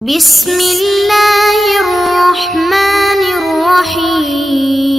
بسم اللہ الرحمن الرحیم۔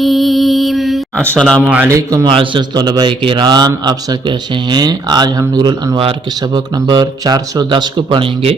السلام علیکم معزز طلباء کرام، آپ سب کیسے ہیں؟ آج ہم نور الانوار کے سبق نمبر 410 کو پڑھیں گے۔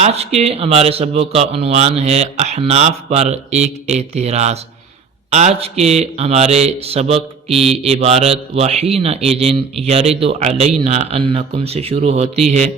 آج کے ہمارے سبق کا عنوان ہے احناف پر ایک اعتراض۔ آج کے ہمارے سبق کی عبارت وحینئذ یرد علینا انکم سے شروع ہوتی ہے۔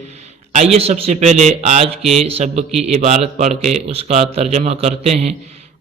آئیے سب سے پہلے آج کے سبق کی عبارت پڑھ کے اس کا ترجمہ کرتے ہیں،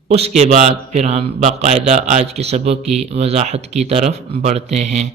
اس کے بعد پھر ہم باقاعدہ آج کے سبق کی وضاحت کی طرف بڑھتے ہیں۔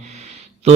تو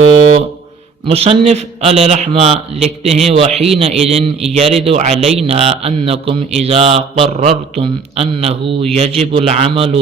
مصنف علیہ رحمہ لکھتے ہیں وحینئذ یرد علینا انکم اذا قررتم انہ یجب العمل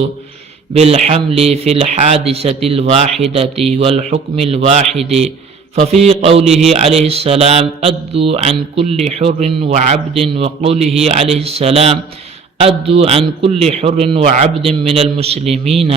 بالحمل فی الحادثة الواحدة والحکم الواحد ففي قوله عليه السلام أدوا عن كل حر وعبد وقوله عليه السلام أدوا عن كل حر وعبد من المسلمين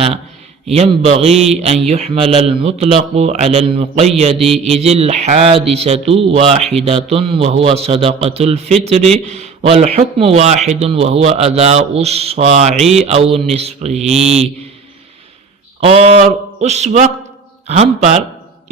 ينبغي أن يحمل المطلق على المقيد إذ الحادثة واحدة وهو صدقة الفطر والحكم واحد وهو أداء الصاع أو نصفه۔ اور اس وقت ہم پر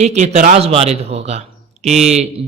ایک اعتراض وارد ہوگا کہ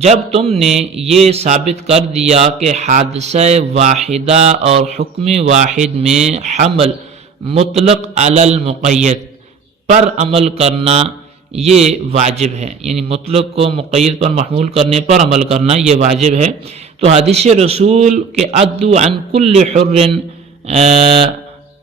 جب تم نے یہ ثابت کر دیا کہ حادثہ واحدہ اور حکم واحد میں حمل مطلق علی المقید پر عمل کرنا یہ واجب ہے، یعنی مطلق کو مقید پر محمول کرنے پر عمل کرنا یہ واجب ہے، تو حدیث رسول کہ ادو عن کل حر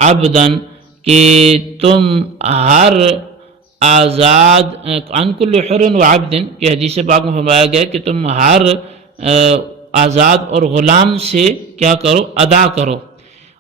عبدن کہ تم ہر آزاد عن کل حر و عبد کہ حدیث پاک میں فرمایا گیا کہ تم ہر آزاد اور غلام سے کیا کرو؟ ادا کرو۔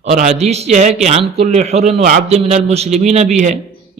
اور حدیث یہ ہے کہ عن کل حر و عبد من المسلمین بھی ہے،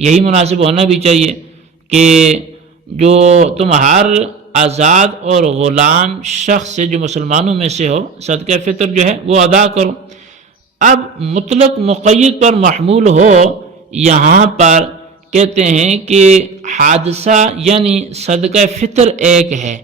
یہی مناسب ہونا بھی چاہیے کہ جو تم ہر آزاد اور غلام شخص سے جو مسلمانوں میں سے ہو صدقہ فطر جو ہے وہ ادا کرو۔ اب مطلق مقید پر محمول ہو، یہاں پر کہتے ہیں کہ حادثہ یعنی صدقہ فطر ایک ہے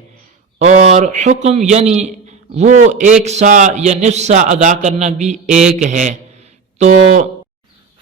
اور حکم یعنی وہ ایک سا یا نصف سا ادا کرنا بھی ایک ہے، تو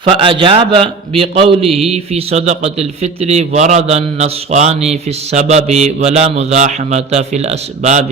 فأجاب بقوله في صدقة الفطر ورد النصان في السبب ولا مزاحمة في الأسباب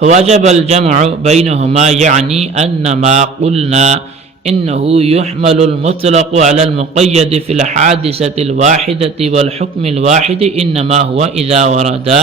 فوجب الجمع بينهما، يعني أن ما قلنا إنه يحمل المطلق على المقيد في الحادثة الواحدة والحكم الواحد إنما هو إذا وردا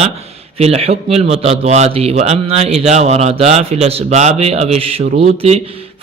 في الحكم المتضاد، وأما إذا وردا في الأسباب أو الشروط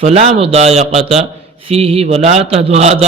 فلا مضايقة فيه ولا تضاد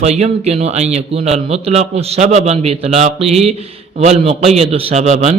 فيمكن أن يكون المطلق سببا بإطلاقه والمقيد سببا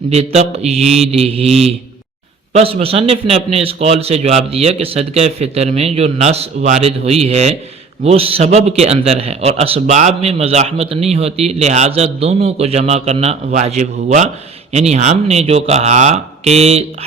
بتقييده۔ بس مصنف نے اپنے اس قول سے جواب دیا کہ صدقہ فطر میں جو نص وارد ہوئی ہے وہ سبب کے اندر ہے اور اسباب میں مزاحمت نہیں ہوتی، لہٰذا دونوں کو جمع کرنا واجب ہوا۔ یعنی ہم نے جو کہا کہ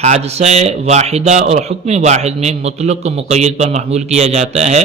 حادثہ واحدہ اور حکم واحد میں مطلق کو مقید پر محمول کیا جاتا ہے،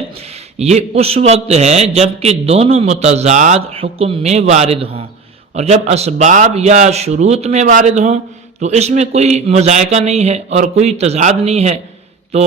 یہ اس وقت ہے جب کہ دونوں متضاد حکم میں وارد ہوں، اور جب اسباب یا شروط میں وارد ہوں تو اس میں کوئی مذائقہ نہیں ہے اور کوئی تضاد نہیں ہے، تو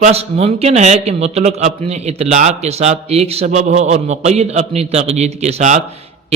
پس ممکن ہے کہ مطلق اپنے اطلاق کے ساتھ ایک سبب ہو اور مقید اپنی تقیید کے ساتھ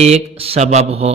ایک سبب ہو۔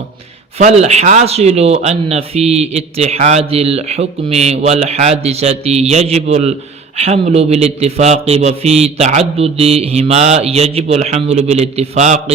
فالحاصل ان فی اتحاد الحکم والحادثة یجب الحمل بالاتفاق وفی تعددهما یجب الحمل بالاتفاق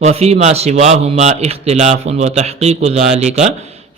وفیما سواهما اختلاف وتحقیق ذلك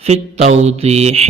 فی التوضیح۔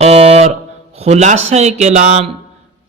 اور خلاصہ کلام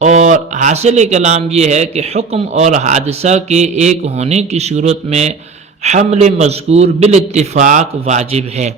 اور حاصل کلام یہ ہے کہ حکم اور حادثہ کے ایک ہونے کی صورت میں حمل مذکور بالاتفاق واجب ہے،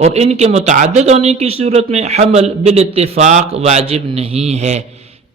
اور ان کے متعدد ہونے کی صورت میں حمل بالاتفاق واجب نہیں ہے۔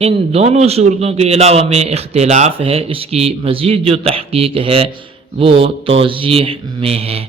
ان دونوں صورتوں کے علاوہ میں اختلاف ہے، اس کی مزید جو تحقیق ہے وہ توضیح میں ہے۔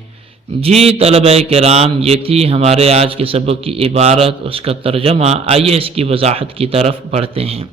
جی طلبہ کرام، یہ تھی ہمارے آج کے سبق کی عبارت، اس کا ترجمہ۔ آئیے اس کی وضاحت کی طرف بڑھتے ہیں۔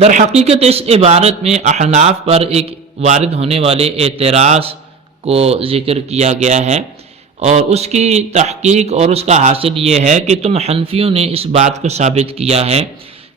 در حقیقت اس عبارت میں احناف پر ایک وارد ہونے والے اعتراض کو ذکر کیا گیا ہے، اور اس کی تحقیق اور اس کا حاصل یہ ہے کہ تم حنفیوں نے اس بات کو ثابت کیا ہے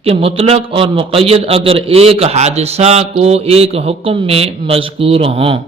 کہ مطلق اور مقید اگر ایک حادثہ کو ایک حکم میں مذکور ہوں،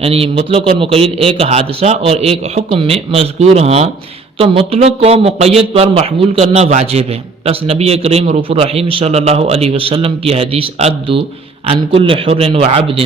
یعنی مطلق اور مقید ایک حادثہ اور ایک حکم میں مذکور ہوں، تو مطلق کو مقید پر محمول کرنا واجب ہے۔ بس نبی کریم رؤوف الرحیم صلی اللہ علیہ وسلم کی حدیث ادو عن کل حر و عبد،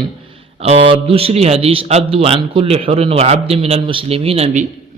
اور دوسری حدیث ادو عن کل حر و عبد من المسلمین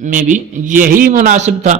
میں بھی یہی مناسب تھا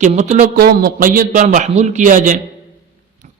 کہ مطلق کو مقید پر محمول کیا جائے،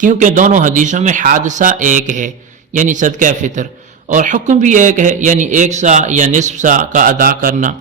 کیونکہ دونوں حدیثوں میں حادثہ ایک ہے یعنی صدقہ فطر، اور حکم بھی ایک ہے یعنی ایک سا یا نصف سا کا ادا کرنا،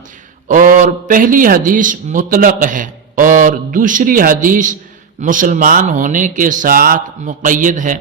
اور پہلی حدیث مطلق ہے اور دوسری حدیث مسلمان ہونے کے ساتھ مقید ہے۔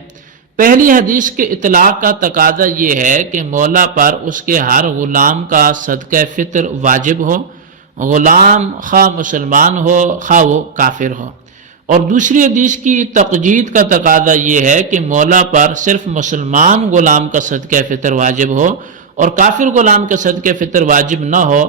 پہلی حدیث کے اطلاق کا تقاضا یہ ہے کہ مولا پر اس کے ہر غلام کا صدقہ فطر واجب ہو، غلام خواہ مسلمان ہو خواہ وہ کافر ہو، اور دوسری حدیث کی تقجید کا تقاضا یہ ہے کہ مولا پر صرف مسلمان غلام کا صدقہ فطر واجب ہو اور کافر غلام کا صدقہ فطر واجب نہ ہو۔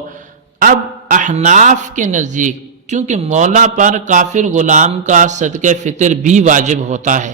اب احناف کے نزدیک چونکہ مولا پر کافر غلام کا صدقہ فطر بھی واجب ہوتا ہے،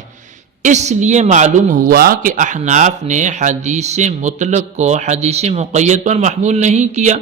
اس لیے معلوم ہوا کہ احناف نے حدیث مطلق کو حدیث مقید پر محمول نہیں کیا،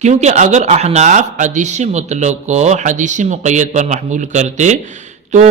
کیونکہ اگر احناف حدیث مطلق کو حدیث مقید پر محمول کرتے تو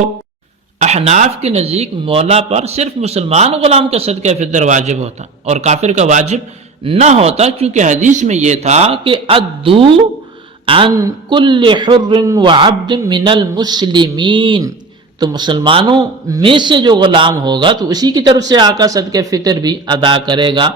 احناف کے نزدیک مولا پر صرف مسلمان غلام کا صدقہ فطر واجب ہوتا اور کافر کا واجب نہ ہوتا، چونکہ حدیث میں یہ تھا کہ ادو عن کل حر و عبد من المسلمین، تو مسلمانوں میں سے جو غلام ہوگا تو اسی کی طرف سے آقا صدقہ فطر بھی ادا کرے گا۔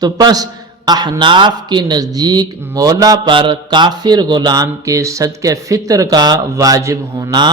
تو پس احناف کے نزدیک مولا پر کافر غلام کے صدقہ فطر کا واجب ہونا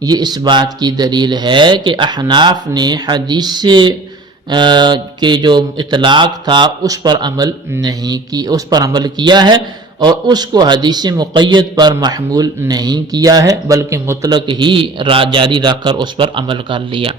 یہ اس بات کی دلیل ہے کہ احناف نے حدیث کے جو اطلاق تھا اس پر عمل نہیں کی، اس پر عمل کیا ہے اور اس کو حدیث مقید پر محمول نہیں کیا ہے، بلکہ مطلق ہی جاری رکھ کر اس پر عمل کر لیا۔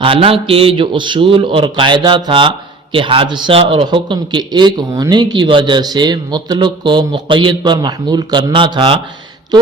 حالانکہ جو اصول اور قاعدہ تھا کہ حادثہ اور حکم کے ایک ہونے کی وجہ سے مطلق کو مقید پر محمول کرنا تھا، تو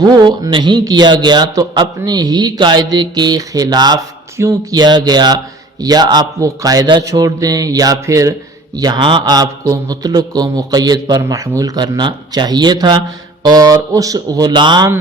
وہ نہیں کیا گیا، تو اپنے ہی قاعدے کے خلاف کیوں کیا گیا؟ یا آپ وہ قاعدہ چھوڑ دیں یا پھر یہاں آپ کو مطلق کو مقید پر محمول کرنا چاہیے تھا، اور اس غلام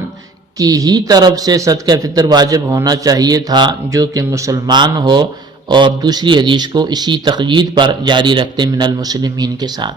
کی ہی طرف سے صدقہ فطر واجب ہونا چاہیے تھا جو کہ مسلمان ہو، اور دوسری حدیث کو اسی تقیید پر جاری رکھتے من المسلمین کے ساتھ۔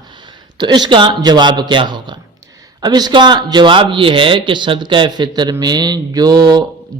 تو اس کا جواب کیا ہوگا؟ اب اس کا جواب یہ ہے کہ صدقہ فطر میں جو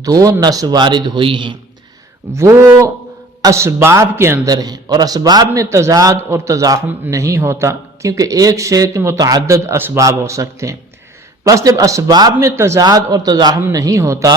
دو نص وارد ہوئی ہیں وہ اسباب کے اندر ہیں، اور اسباب میں تضاد اور تزاحم نہیں ہوتا، کیونکہ ایک شے کے متعدد اسباب ہو سکتے ہیں۔ بس جب اسباب میں تضاد اور تزاحم نہیں ہوتا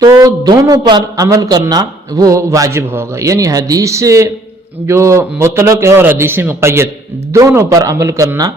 تو دونوں پر عمل کرنا وہ واجب ہوگا، یعنی حدیث جو مطلق ہے اور حدیث مقید دونوں پر عمل کرنا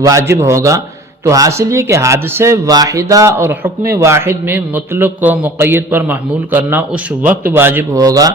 واجب ہوگا۔ تو حاصل یہ کہ حادثہ واحدہ اور حکم واحد میں مطلق کو مقید پر محمول کرنا اس وقت واجب ہوگا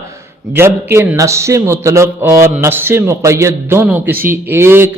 جبکہ نص مطلق اور نص مقید دونوں کسی ایک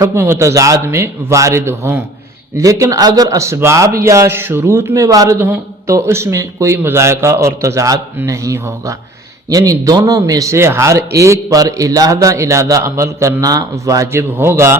حکم متضاد میں وارد ہوں، لیکن اگر اسباب یا شروط میں وارد ہوں تو اس میں کوئی مذائقہ اور تضاد نہیں ہوگا، یعنی دونوں میں سے ہر ایک پر علیحدہ علیحدہ عمل کرنا واجب ہوگا،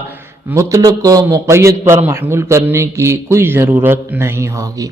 مطلق کو مقید پر محمول کرنے کی کوئی ضرورت نہیں ہوگی۔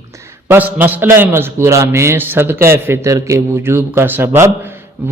بس مسئلہ مذکورہ میں صدقہ فطر کے وجوب کا سبب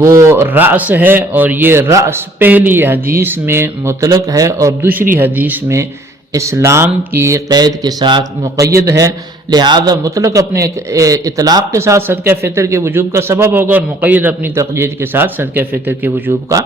وہ رأس ہے، اور یہ رأس پہلی حدیث میں مطلق ہے اور دوسری حدیث میں اسلام کی قید کے ساتھ مقید ہے، لہذا مطلق اپنے اطلاق کے ساتھ صدقہ فطر کے وجوب کا سبب ہوگا اور مقید اپنی تقیید کے ساتھ صدقہ فطر کے وجوب کا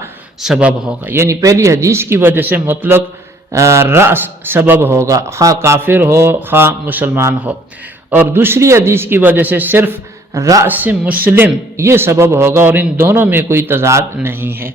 سبب ہوگا، یعنی پہلی حدیث کی وجہ سے مطلق رأس سبب ہوگا، خواہ کافر ہو خواہ مسلمان ہو، اور دوسری حدیث کی وجہ سے صرف رأس مسلم یہ سبب ہوگا، اور ان دونوں میں کوئی تضاد نہیں ہے،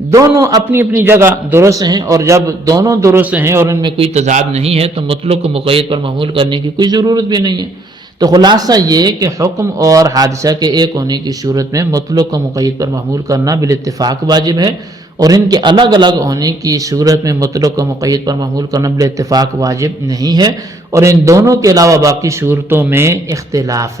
دونوں اپنی اپنی جگہ درست ہیں، اور جب دونوں درست ہیں اور ان میں کوئی تضاد نہیں ہے تو مطلق کو مقید پر محمول کرنے کی کوئی ضرورت بھی نہیں ہے۔ تو خلاصہ یہ کہ حکم اور حادثہ کے ایک ہونے کی صورت میں مطلق کو مقید پر محمول کرنا بالاتفاق واجب ہے، اور ان کے الگ الگ ہونے کی صورت میں مطلق کو مقید پر محمول کرنا بالاتفاق واجب نہیں ہے، اور ان دونوں کے علاوہ باقی صورتوں میں اختلاف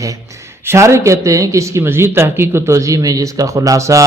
ہے۔ شارح کہتے ہیں کہ اس کی مزید تحقیق و توضیح میں جس کا خلاصہ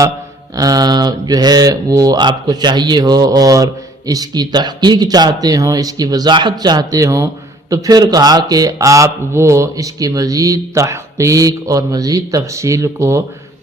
جو ہے وہ آپ کو چاہیے ہو اور اس کی تحقیق چاہتے ہوں، اس کی وضاحت چاہتے ہوں، تو پھر کہا کہ آپ وہ اس کی مزید تحقیق اور مزید تفصیل کو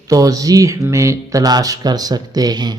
توضیح میں تلاش کر سکتے ہیں۔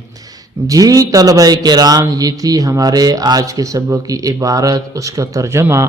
جی طلبہ کرام، یہ تھی ہمارے آج کے سبق کی عبارت، اس کا ترجمہ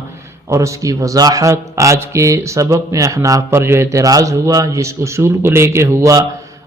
اور اس کی وضاحت۔ آج کے سبق میں احناف پر جو اعتراض ہوا، جس اصول کو لے کے ہوا،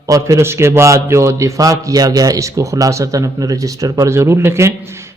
اور پھر اس کے بعد جو دفاع کیا گیا، اس کو خلاصتاً اپنے رجسٹر پر ضرور لکھیں،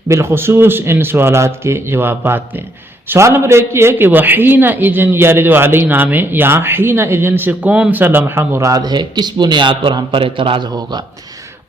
بالخصوص ان سوالات کے جوابات دیں۔ سوال نمبر 1 یہ ہے کہ وحین اذن یارد علینا میں یہاں حین اذن سے کون سا لمحہ مراد ہے، کس بنیاد پر ہم پر اعتراض ہوگا؟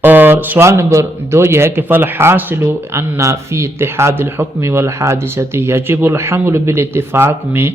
اور سوال نمبر 2 یہ ہے کہ فالحاصل ان فی اتحاد الحکم والحادثۃ یجب الحمل بالاتفاق میں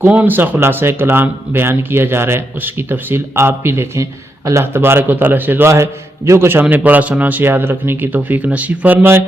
کون سا خلاصہ کلام بیان کیا جا رہا ہے، اس کی تفصیل آپ بھی لکھیں۔ اللہ تبارک و تعالیٰ سے دعا ہے جو کچھ ہم نے پڑھا سنا اسے یاد رکھنے کی توفیق نصیب فرمائے،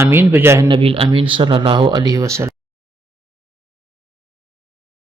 آمین بجاہ النبی الامین صلی اللہ علیہ وسلم۔